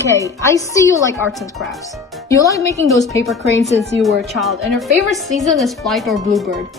Okay, I see you like arts and crafts. You like making those paper cranes since you were a child, and your favorite season is Flight or Bluebird.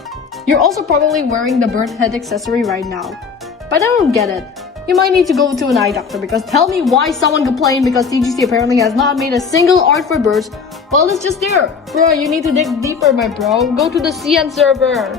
You're also probably wearing the bird head accessory right now. But I don't get it. You might need to go to an eye doctor, because tell me why someone complained because TGC apparently has not made a single art for birds while it's just there. Bro, you need to dig deeper, my bro. Go to the CN server.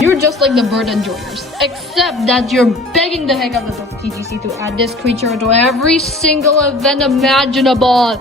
You're just like the bird enjoyers, except that you're begging the heck out of TGC to add this creature to every single event imaginable.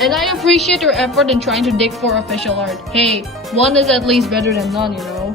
And I appreciate your effort in trying to dig for official art. Hey, one is at least better than none, you know?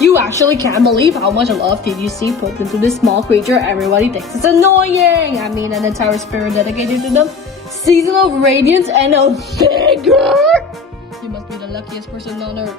You actually can't believe how much love TGC put into this small creature everybody thinks it's annoying. I mean, an entire spirit dedicated to them. Season of Radiance and a figure! You must be the luckiest person on earth.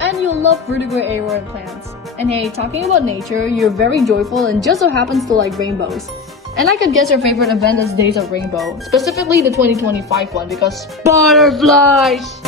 And you love vertebrate aerial and plants. And hey, talking about nature, you're very joyful and just so happens to like rainbows. And I could guess your favorite event is Days of Rainbow, specifically the 2025 one because butterflies!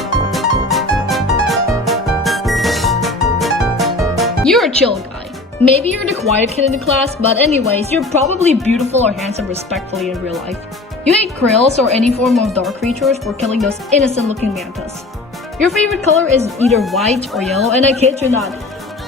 You're a chill guy. Maybe you're the quiet kid in the class, but anyways, you're probably beautiful or handsome respectfully in real life. You hate krills or any form of dark creatures for killing those innocent looking mantas. Your favorite color is either white or yellow, and I kid you not,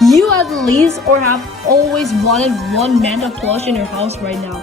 you at least or have always wanted one manta plush in your house right now.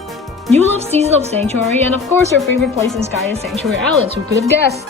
You love Season of Sanctuary, and of course your favorite place in Sky is Sanctuary Islands, who could have guessed?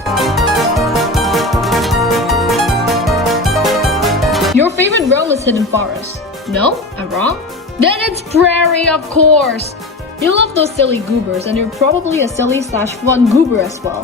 Your favorite realm is Hidden Forest. No? I'm wrong? Then it's Prairie, of course! You love those silly goobers, and you're probably a silly/fun goober as well.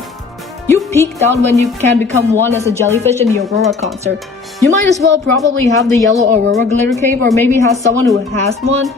You peaked out when you can become one as a jellyfish in the Aurora concert. You might as well probably have the yellow Aurora glitter cave, or maybe have someone who has one.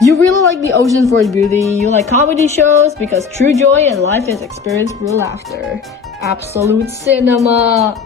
You really like the ocean for its beauty. You like comedy shows because true joy in life is experienced through laughter. Absolute cinema.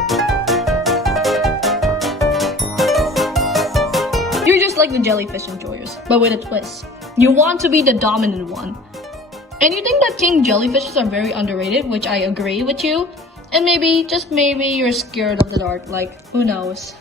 You're just like the jellyfish enjoyers, but with a twist. You want to be the dominant one. And you think that king jellyfishes are very underrated, which I agree with you. And maybe, just maybe, you're scared of the dark, like, who knows.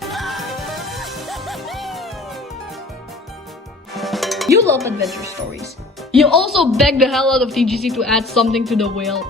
You love adventure stories. You also beg the hell out of TGC to add something to the whale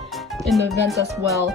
in the events as well.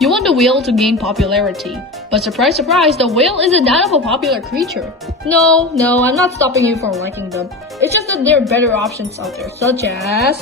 You want the whale to gain popularity, but surprise surprise, the whale isn't that of a popular creature. No, I'm not stopping you from liking them. It's just that there are better options out there, such as...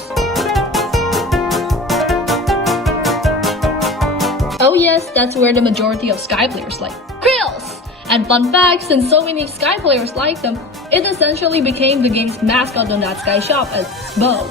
Oh yes, that's where the majority of Sky players like krills! And fun fact, since so many Sky players like them, it essentially became the game's mascot on that Sky shop as Bo.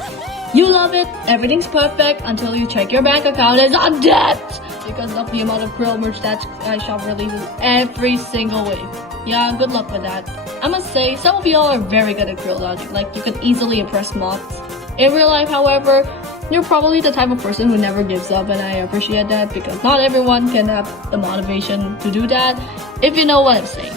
You love it, everything's perfect until you check your bank account is on debt! Because of the amount of krill merch that Sky shop releases every single week. Yeah, good luck with that. I must say, some of y'all are very good at krill dodging, like you could easily impress moths. In real life, however, you're probably the type of person who never gives up, and I appreciate that because not everyone can have the motivation to do that, if you know what I'm saying.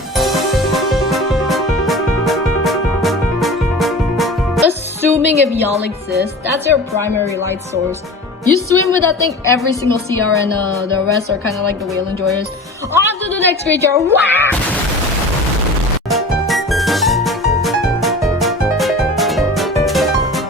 Assuming if y'all exist, that's your primary light source. You swim with that thing every single CR, and the rest are kind of like the whale enjoyers. On to the next creature! Wah!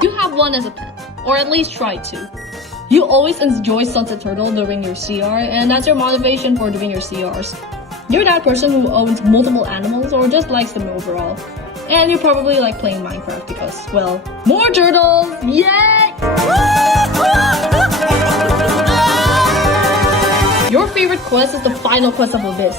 You have one as a pet, or at least try to. You always enjoy Sunset Turtle during your CR, and that's your motivation for doing your CRs. You're that person who owns multiple animals or just likes them overall. And you probably like playing Minecraft because, well, more turtles! Yay! Your favorite quest is the final quest of Abyss,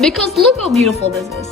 because look how beautiful this is.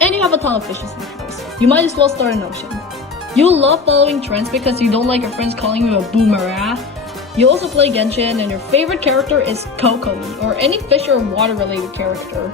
And you have a ton of fishes in the house. You might as well start an ocean. You love following trends because you don't like your friends calling you a boomerang. You also play Genshin, and your favorite character is Kokomi, or any fish or water related character.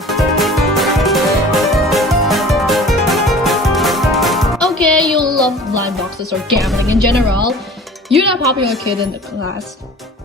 Okay, you love blind boxes or gambling in general. You're that popular kid in the class.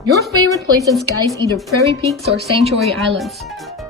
Your favorite place in Sky is either Prairie Peaks or Sanctuary Islands.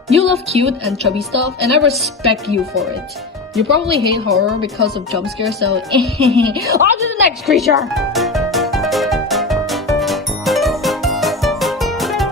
You love cute and chubby stuff, and I respect you for it. You probably hate horror because of jump scares, so on to the next creature!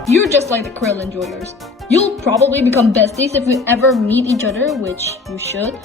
You're just like the krill enjoyers. You'll probably become besties if you ever meet each other, which you should.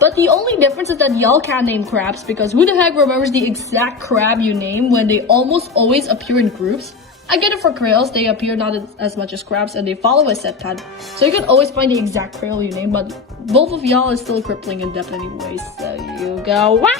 But the only difference is that y'all can't name crabs because who the heck remembers the exact crab you name when they almost always appear in groups? I get it for Krayls, they appear not as much as crabs and they follow a set pattern. So you can always find the exact Krayl you name, but both of y'all is still crippling in depth anyways. So you go, wah!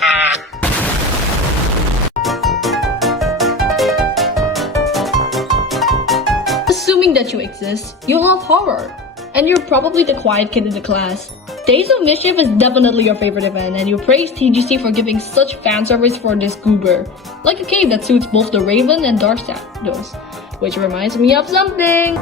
Assuming that you exist, you love horror. And you're probably the quiet kid in the class. Days of Mischief is definitely your favorite event, and you praise TGC for giving such fan service for this goober. Like a cape that suits both the Raven and Dark Shadows. Which reminds me of something!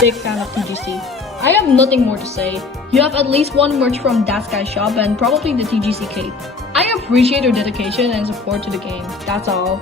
Big fan of TGC. I have nothing more to say. You have at least one merch from That Sky Shop and probably the TGC cape. I appreciate your dedication and support to the game. That's all.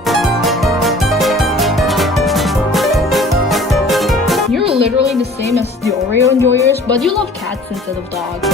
You're literally the same as the Oreo enjoyers, but you love cats instead of dogs.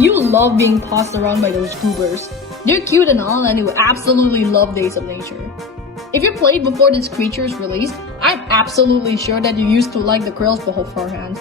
You love being tossed around by those goobers. They're cute and all, and you absolutely love Days of Nature. If you played before this creature's release, I'm absolutely sure that you used to like the Krayls beforehand.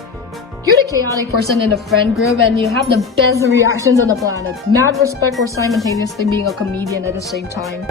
You're the chaotic person in the friend group and you have the best reactions on the planet. Mad respect for simultaneously being a comedian at the same time.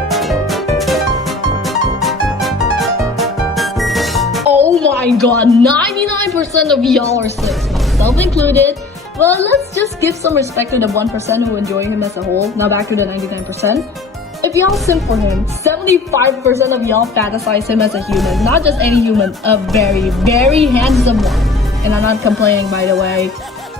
Oh my god, 99% of y'all are sis, myself included. Well, let's just give some respect to the 1% who enjoy him as a whole. Now back to the 99%. If y'all simp for him, 75% of y'all fantasize him as a human. Not just any human, a very, very handsome one. And I'm not complaining, by the way.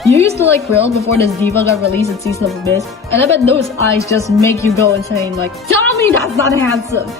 You used to like Krayl before this diva got released in Season of Abyss, and I bet those eyes just make you go insane like, tell me that's not handsome!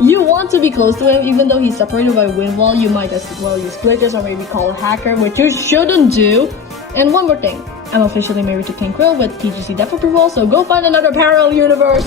You want to be close to him even though he's separated by a wind wall. You might as well use glitches or maybe call a hacker, which you shouldn't do. And one more thing, I'm officially married to King Krayl with TGC Depth approval, so go find another parallel universe!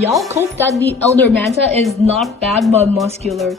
Y'all cope that the Elder Manta is not bad but muscular.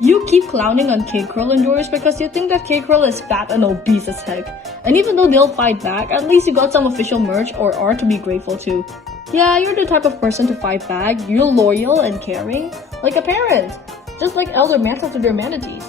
You keep clowning on K-Krayl enjoyers because you think that K-Krayl is fat and obese as heck. And even though they'll fight back, at least you got some official merch or art to be grateful to. Yeah, you're the type of person to fight back. You're loyal and caring, like a parent. Just like Elder Manta to their manatees.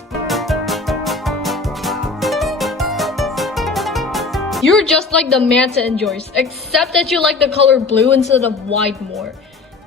You're just like the Manta enjoyers, except that you like the color blue instead of white more.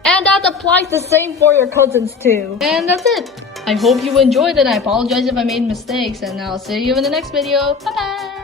And that applies the same for your cousins too. And that's it. I hope you enjoyed and I apologize if I made mistakes and I'll see you in the next video. Bye bye!